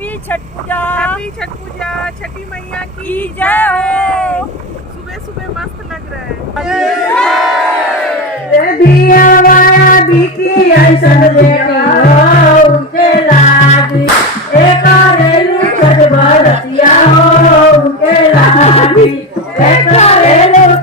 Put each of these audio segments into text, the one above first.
Happy Chhath पूजा। Happy Chhath पूजा। छठी मैया की जय हो। सुबह सुबह मस्त लग रहा है।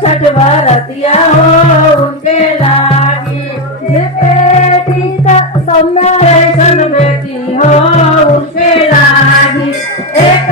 छठ बरतिया हो उनके लागी बेटी सन बेटी हो उनके लागी एक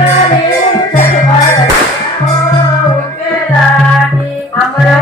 छठ बरतिया हो उनके लागी हमरा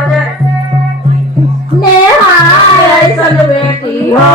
नेहाय सन बेटी हो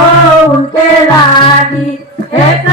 उनके लागी एक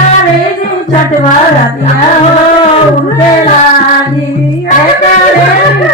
छठ बरतिया हो उनके लागी एक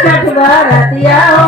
छठ बरतिया हो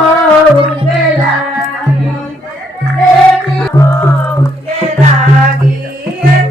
उनके लागी बेटी हो उनके लागी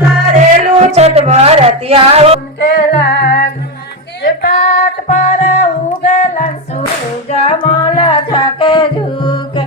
करेलू छठ बरतिया हो उनके लागी पात पर उगलन सूरज माला झाके झुके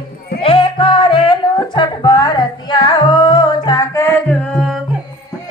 एक करेलू छठ बरतिया हो झाके झुके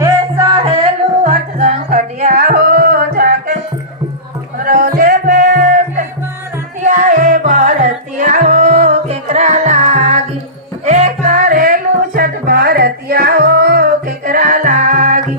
ए सहेलू हट संकटिया हो झाके रोजे बरतिया ए बरतिया हो केकरा लागी एक करेलू छठ बरतिया हो केकरा लागी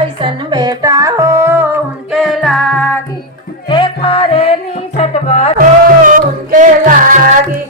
ऐसन बेटा हो उनके लागी एक करेली छठ बर हो उनके लागी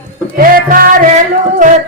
एक करेलू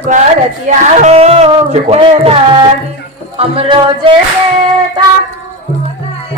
बरतिया हो उनके लागी हम रोजे बेटा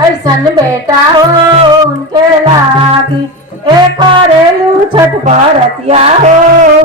ऐसन बेटा हो उनके लागी एक करेलू छठ बरतिया हो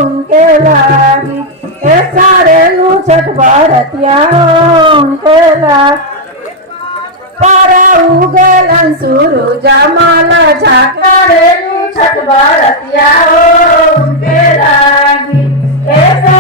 उनके लागी एक करेलू छठ बरतिया हो उनके लागी पर उगलन सूरज माला झाकरेलू छठ बरतिया हो उनके लागी ऐसा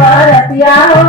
बरतिया हो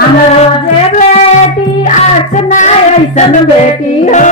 हमरो जे बेटी अर्चना ऐसन बेटी हो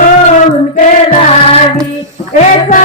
उनके लागी ऐसा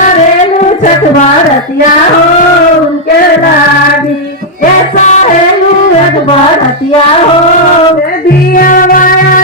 छठ बरतिया हो उनके लागी ऐसा छठ बरतिया हो दिया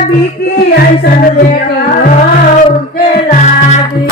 बिकी ऐसन बेटी हो उनके लागी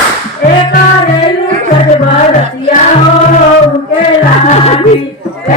एक करेलू छठ बरतिया हो उनके लागी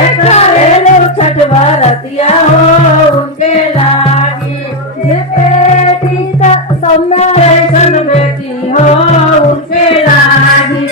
एक करेलू छठ बरतिया हो उनके लागी बेटी ऐसन बेटी हो उनके लागी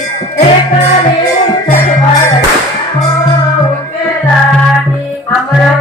एक करेलू छठ बरतिया हो उनके लागी हमरा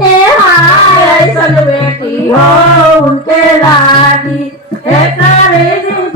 नेहाय ऐसन बेटी हो उनके लागी एक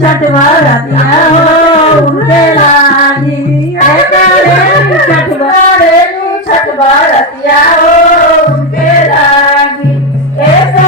छठ बरतिया हो उनके लागी एक छठ बरतिया हो उनके लागी ऐसा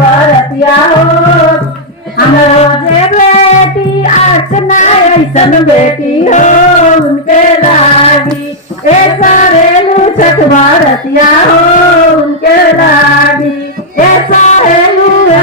बरतिया हो हमरो जे बेटी अर्चना ऐसन बेटी हो उनके लागी ऐसा छठ बरतिया हो उनके लागी ऐसा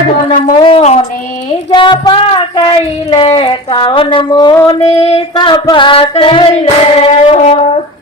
कौन मोनी जपा कैले कौन मोनी तपा कैले हो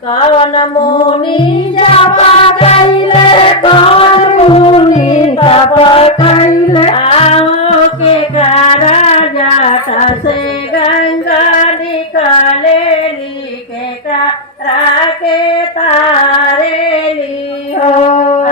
कौन मोनी जपा कैले कौन मोनी तपा कैले आओ के गारा जाता से गंगा निकलेली के तारा के तारेली हो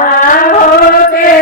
आओ के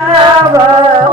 अब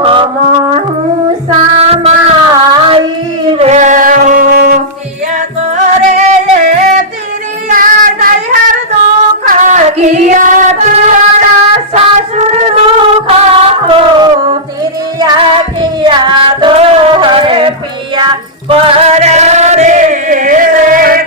हमहु समाई रे किया तोरे ले तिरिया नैहर दुख किया तोरा ससुर दुख हो तिरिया किया तोहरे पिया पर रे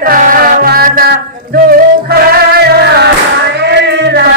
कवना दुख आएला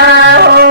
हो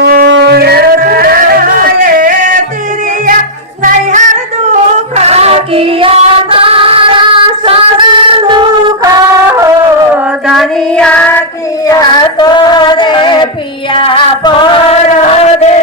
किया तारा सर दुख हो धनिया किया तोरे पिया पर दे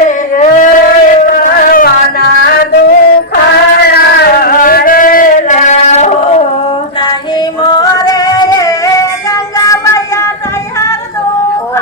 कवना दुख आएला हो नहीं मोरे गंगा मैया नैहर दुख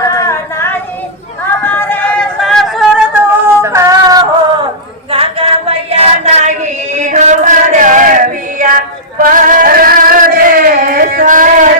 नहीं हमारे ससुर दुख हो गंगा मैया नहीं हमारे पिया परदेश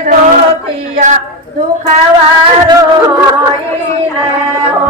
तो पिया दुखवारो होइले हो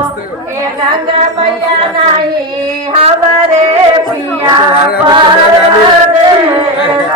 ए गंगा मैया नहीं हमारे पिया परदेश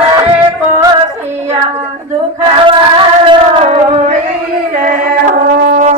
को पिया दुखवारो होइले हो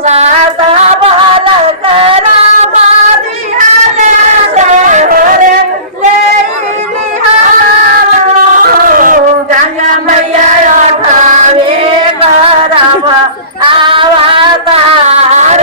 साता बाल करा मादिहाले से होरे ले गंगा मैया उठावे करब अवतार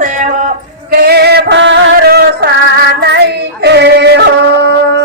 से हो के भरोसा नहीं के हो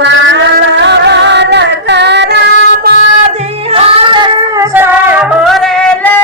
सावन करब दिहाल से होरे ले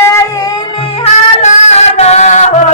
निहाल हो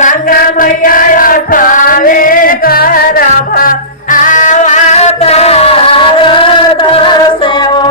गंगा मैया उठावे करब अवतार से हो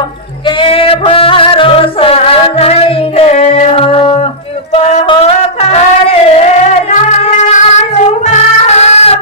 के भरोसा नहीं गे हो चुप हो करे चुप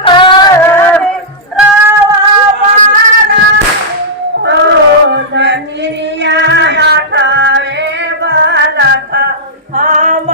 करे रवाना हो धनिया उठावे बालक हम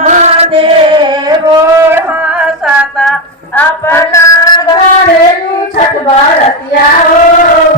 देवो हसता अपना घरेलू छठ बरतिया हो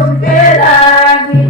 उनके लागी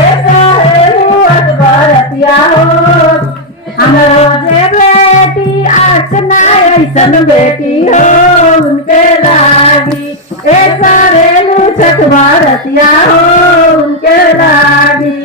ऐसा है बरतिया हो हमरो जे बेटी अर्चना ऐसन बेटी हो उनके लागी ऐसा रेलू छठ बरतिया हो उनके लागी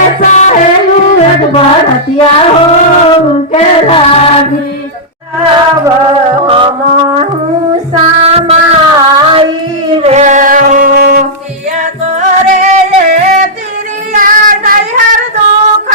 ऐसा रेलू छठ बरतिया हो उनके लागी अब हमहु समाई रे किया तोरे ले तिरिया नैहर दुख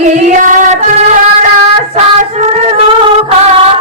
किया तोरा ससुर दुख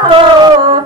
हो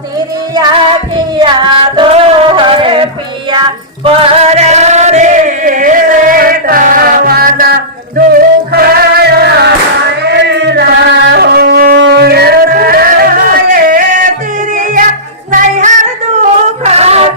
तिरिया किया तोहरे पिया पर रे कवना दुख आएला हो तिरिया नैहर दुख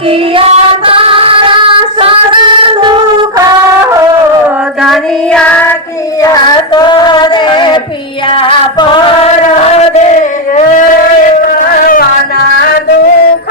किया तारा सर दुख हो धनिया किया तोरे पिया पर दे कवना दुख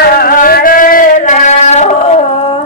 आएला हो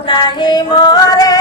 नहीं मोरे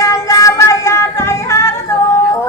गंगा मैया नैहर दुख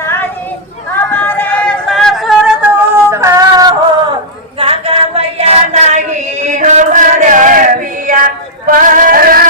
नहीं हमारे ससुर दुख हो गंगा मैया नहीं हमारे पिया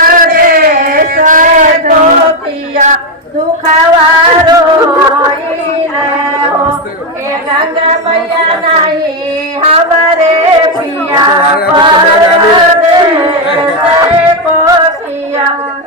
परदेश तो पिया दुखवारो होइले हो ए गंगा मैया नहीं हमारे पिया परदेश को पिया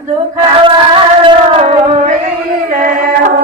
दुखवारो होइले हो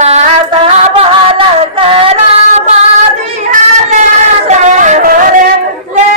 साता बाल करा मादिहाले से होरे ले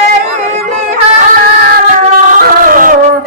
निहाल हो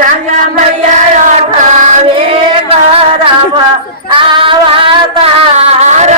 गंगा मैया उठावे करब अवतार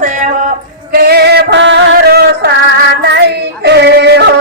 से हो के भरोसा नहीं के हो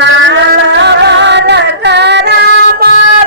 सावन करब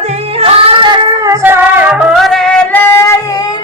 दिहाल से होरे ले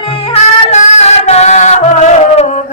निहाल हो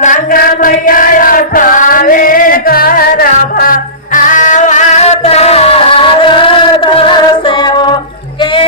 गंगा मैया उठावे करब अवतार से हो के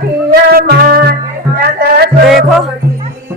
छठिया माँ देखो।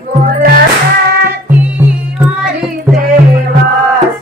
बोला मारी देवा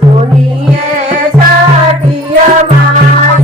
सुनिए छठिया माँ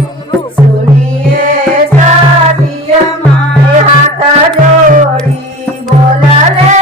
सुनिए छठिया माँ हाथ जोड़ी बोला रे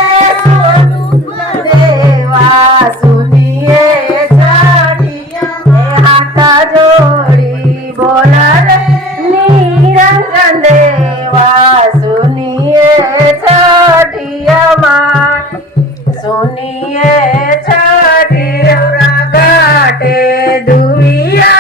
देवा सुनिए छठिया हाथ जोड़ी बोला रे निरंजन देवा सुनिए छठिया माँ सुनिए छठिया घाटे दुविया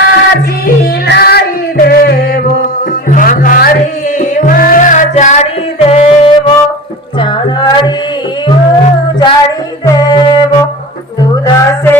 चिलाई देवो मंगरी जाड़ी देवो चांदड़ी जाड़ी देवो दूध से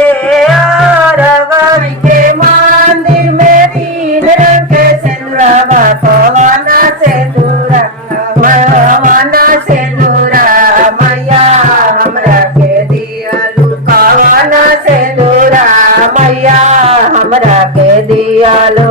अरगरी के मंदिर में 3 रंग के सिंदूरा भगवान सिंदूरा भगवान सिंदूरा मैया हमरा के दियालु कवन सिंदूरा मैया हमरा के दियालु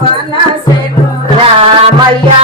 कवन सिंदूरा मैया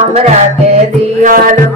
हमरा के दियालु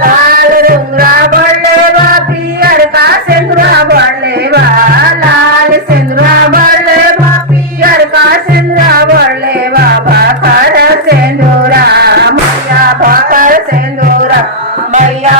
लाल रंगरा बढ़ले बा पियर का सिंदूरा बढ़ले बा लाल सिंदूरा बढ़ले बा पियर का सिंदूरा बढ़ले बा भाखर सिंदूरा मैया भाखर सिंदूरा मैया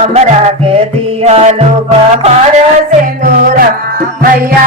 हमरा के दियालु भाखर सिंदूरा मैया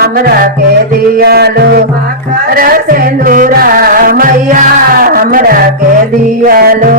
हमरा के दियालु भाखर सिंदूरा मैया हमरा के दियालु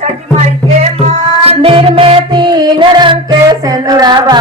छठी माई के मंदिर में 3 रंग के सिंदूरा बा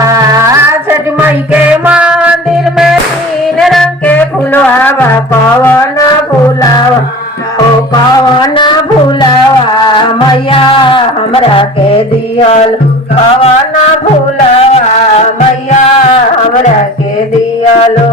छठी माई के मंदिर में 3 रंग के फूलवा बा कवन फूलवा ओ कवन फूलवा मैया हमरा के दियल कवन फूलवा मैया हमरा के दियलो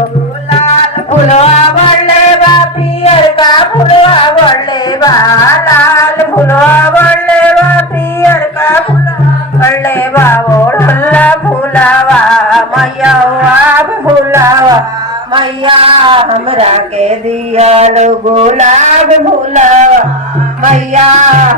लाल फूलवा बढ़ले बा पियर का फूलवा बढ़ले बा लाल फूलवा बढ़ले बा पियर का फूलवा बढ़ले बा ओढ़ला फूलवा मैया आप फूलवा मैया हमरा के दियालो गुलाब फूलवा मैया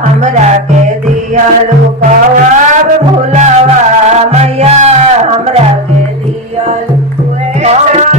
हमरा के दियालो कवाब फूलवा मैया हमरा के दियालो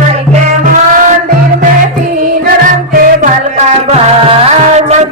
माई के मंदिर में 3 रंग के भलका बा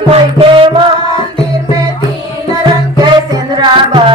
माई के मंदिर में 3 रंग के सिंदूरा बा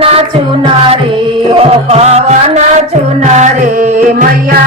ना चुनारी हो कवना चुनारी मैया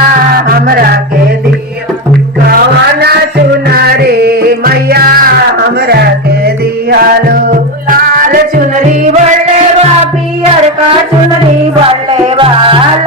हमरा के दिया कवना चुनारी मैया हमरा के दियालो लाल चुनरी बढ़ले बा पियर का चुनरी बढ़ले बा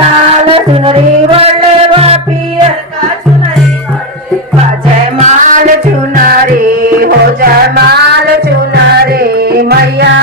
लाल चुनरी बढ़ले बा पियर का चुनरी बढ़ले बा जयमाल चुनरी हो जयमाल चुनरी मैया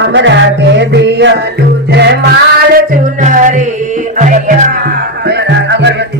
हमरा के दियालो जयमाल चुनरी मैया अगरबत्ती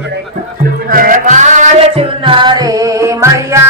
जयमाल चुनरी मैया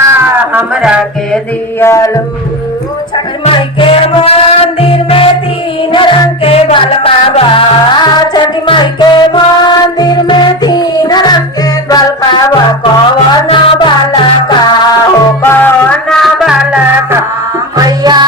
हमरा के दियालो छठ माई के मंदिर में 3 रंग के बलका बा छठ माई के मंदिर में 3 रंग के बलका बा कवना बलका हो कवना बलका मैया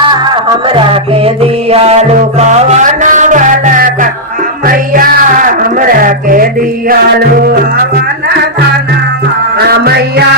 हमरा के दियालो कवना बलका मैया हमरा के दियालो कवना थाना मैया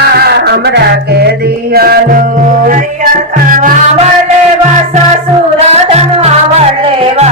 हमरा के दियालो मैया थाना बढ़ले बा ससुर धनवा बढ़ले बा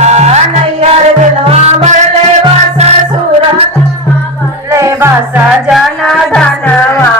नैयर धनवा बढ़ले बा ससुर धनवा बढ़ले बा सजना धनवा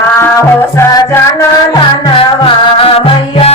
हो सजना धनवा मैया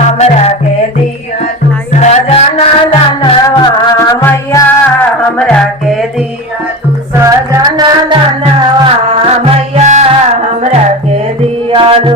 हमरा के दियालो सजना धनवा मैया हमरा के दियालो सजना धनवा मैया हमरा के दियालो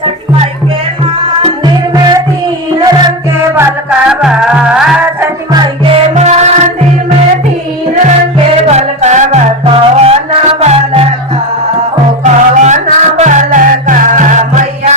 छठी माई के मंदिर में 3 रंग के बलका बा छठी माई के मंदिर में 3 रंग के बलका बा कवना बलका हो कवना बलका मैया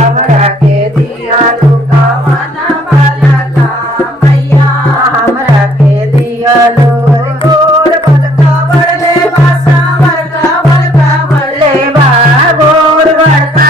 हमरा के दियालो कवना बलका मैया हमरा के दियालो गोर बलका बढ़ले बा सावर का बलका बढ़ले बा गोर बलका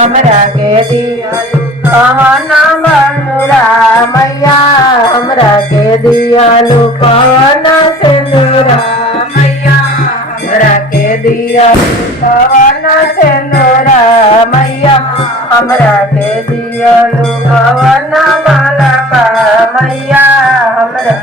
हमरा के दियालु कवन बनुरा मैया हमरा के दियालु कवन सिंदूरा मैया हमरा के दियालु कवन सिंदूरा मैया हमरा के दियालु कवन बालका मैया हमरा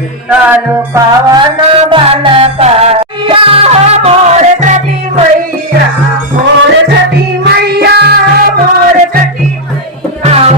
दियालु कवन बालका मोर छठी मैया मोर छठी मैया मोर छठी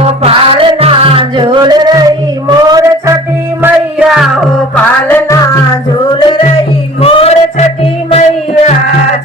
ओ पालना झूल रही मोर छठी मैया ओ पालना झूल रही मोर छठी मैया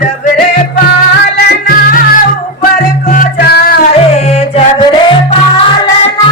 जब रे पालना ऊपर को जाए जब रे पालना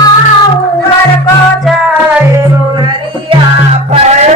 ऊपर को जाए चुनरिया पर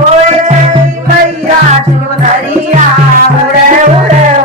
होए छठी मैया चुनरिया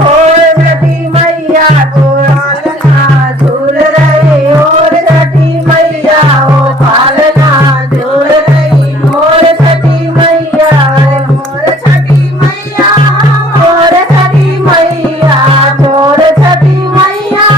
होए छठी मैया पालना झूल रही और छठी मैया ओ पालना झूल रही मोर छठी मैया मोर छठी मैया मोर छठी मैया मोर छठी मैया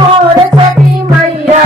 मोर छठी मैया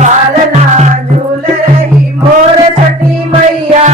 पालना झूल रही मोर छठी मैया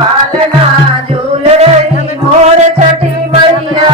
पालना झूल रही मोर छठी मैया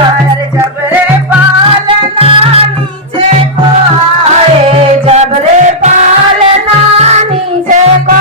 जब रे पालना नीचे को आए जब रे पालना नीचे को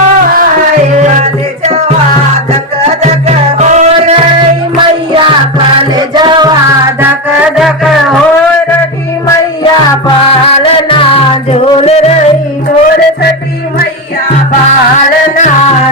आए जवा धक धक हो रही मैया काल जवा धक धक हो रही मैया पालना झूल रही मोर छठी मैया पालना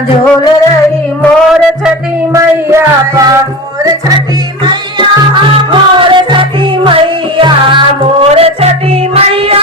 झूल रही मोर छठी मैया मोर छठी मैया मोर छठी मैया मोर छठी मैया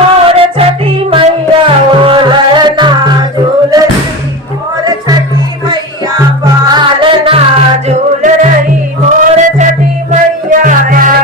मोर छठी मैया ओलना झूल रही मोर छठी मैया पालना झूल रही मोर छठी मैया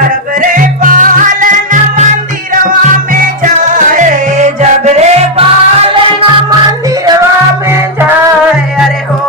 जब रे पालना मंदिरवा में जाए जब रे पालना मंदिरवा में जाए अरे हो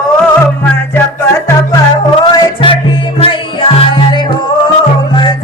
जप तप होए छठी मैया अरे हो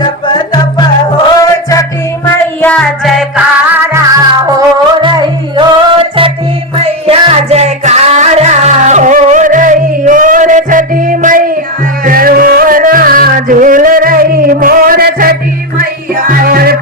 जप तप होए छठी मैया जयकारा हो रही हो छठी मैया जयकारा हो रही और छठी मैया देवना झूल रही मोर छठी मैया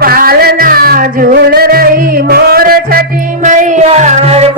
पालना झूल रही मोर छठी मैया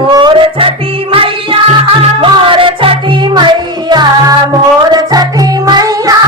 मोर छठी मैया मोर छठी मैया मोर छठी मैया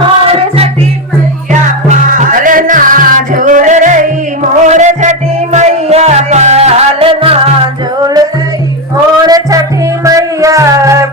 मोर छठी मैया पालना झूल रही मोर छठी मैया पालना झूल रही मोर छठी मैया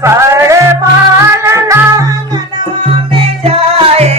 पर पालना आंगनवा में जाए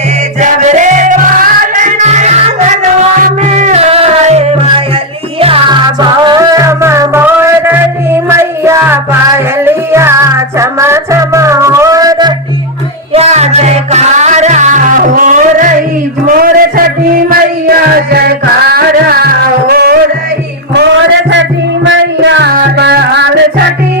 जब रे पालना आंगनवा में आए पायलिया भम मोर रही मैया पायलिया छम छम हो रही मैया जयकारा हो रही मोर छठी मैया जयकारा हो रही मोर छठी मैया बाल छठी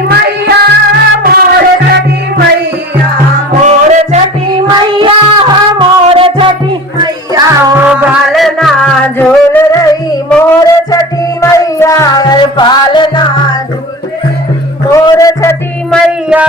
मैया मोर छठी मैया मोर छठी मैया मोर छठी मैया ओ पालना झूल रही मोर छठी मैया पालना झूल रही मोर छठी मैया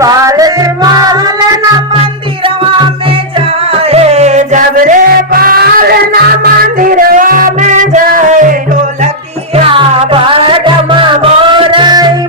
पालना मंदिरवा में जाए जब रे पालना मंदिरवा में जाए ढोलकिया डम मोर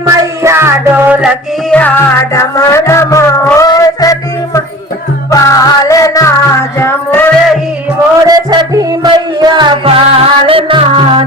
मैया ढोलकिया डम डम हो छठी मैया पालना जम रही मोर छठी मैया पालना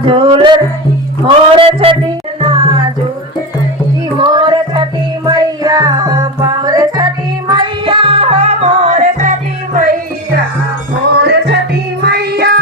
झूल रही मोर छठी ना झूल रही मोर छठी मैया मोर छठी मैया मोर छठी मैया मोर छठी मैया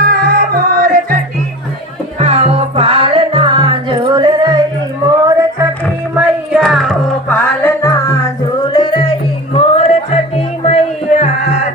मोर छठी मैया ओ पालना झूल रही मोर छठी मैया ओ पालना झूल रही मोर छठी मैया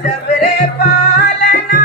जब रे पालना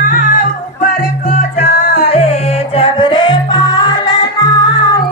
ऊपर को जाए जब रे पालना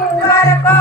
ऊपर को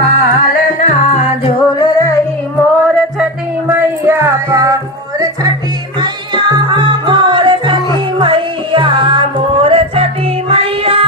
पालना झूल रही मोर छठी मैया मोर छठी मैया मोर छठी मैया मोर छठी मैया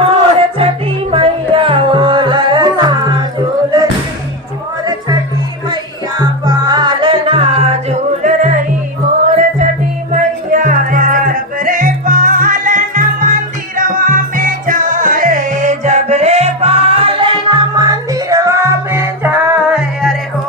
मोर छठी मैया बोलना झूल रही मोर छठी मैया पालना झूल रही मोर छठी मैया जब रे पालना मंदिरवा में जाए जब रे पालना मंदिरवा में जाए अरे हो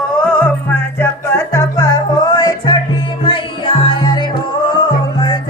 जप तप होए छठी मैया अरे हो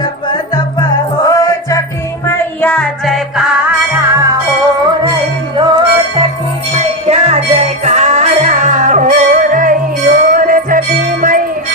जप तप होए छठी मैया जयकारा हो रही हो छठी मैया जयकारा हो रही हो रे छठी मैया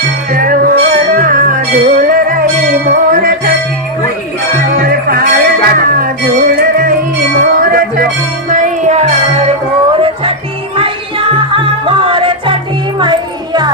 झूल रही मोर छठी मैया पालना झूल रही मोर छठी मैया मोर छठी मैया मोर छठी मैया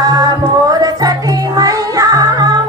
मोर छठी मैया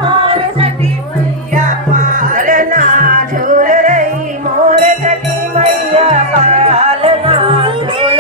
मोर छठी मैया पालना झूल रही मोर छठी मैया पालना झूल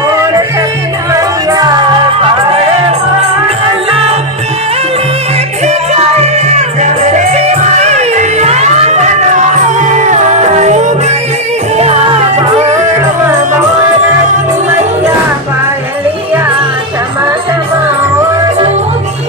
मोर छठी मैया पालना जब रे मैया पायलिया क्षमा क्षमा हो रही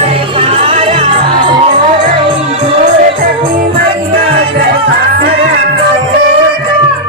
जयकारा हो रही मोर छठी मैया जयकारा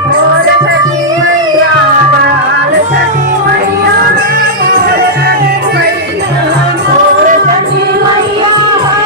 मोर छठी मैया बाल छठी मैया मोर छठी मैया मोर छठी मैया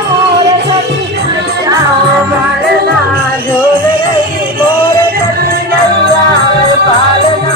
मोर छठी मैया पालना झूल रही मोर छठी मैया पालना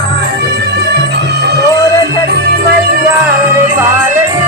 मोर छठी मैया पालना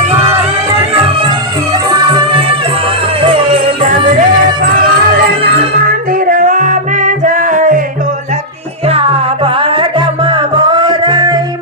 जब रे पालना मंदिरवा में जाए ढोलकिया डम मोर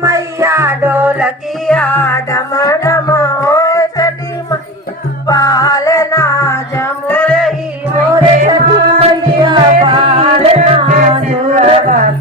मैया ढोलकिया डम डम हो छठी मैया पालना जम रही मोर छठी मैया पालना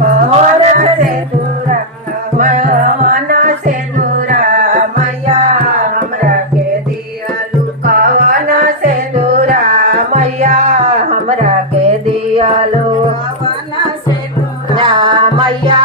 मोर से दूर मन से दूर मैया हमरा के दियलु कवन से दूर मैया हमरा के दियलु कवन से दूर मैया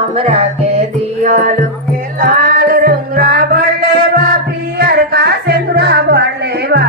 हमरा के दियलु लाल रुंगरा बड़ले बा पियर का सिंदूरा बड़ले बा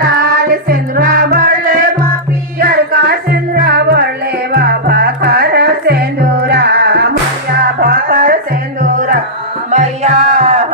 लाल सिंदूरा बड़ले बा पियर का सिंदूरा बड़ले बा भाखर सिंदूरा मैया भाखर सिंदूरा मैया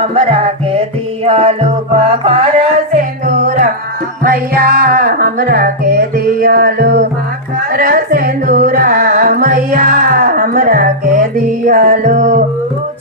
हमरा के दियलु भाखर सिंदूरा मैया हमरा के दियलु भाखर सिंदूरा मैया हमरा के दियलु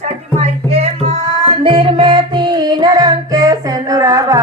छठी माई के मंदिर में 3 रंग के सिंदूरा बा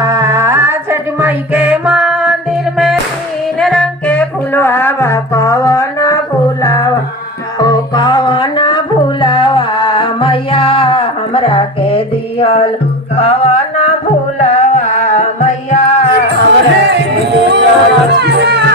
छठी माई के मंदिर में 3 रंग के फूलवा बा कवन फूलवा ओ कवन फूलवा मैया हमरा के दियल कवन फूलवा मैया हमरा के दियल फूलवा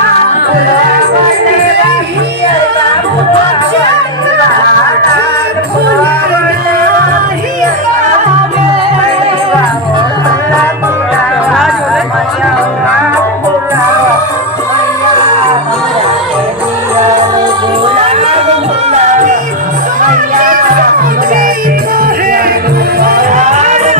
बड़ले बा पियर का फूलवा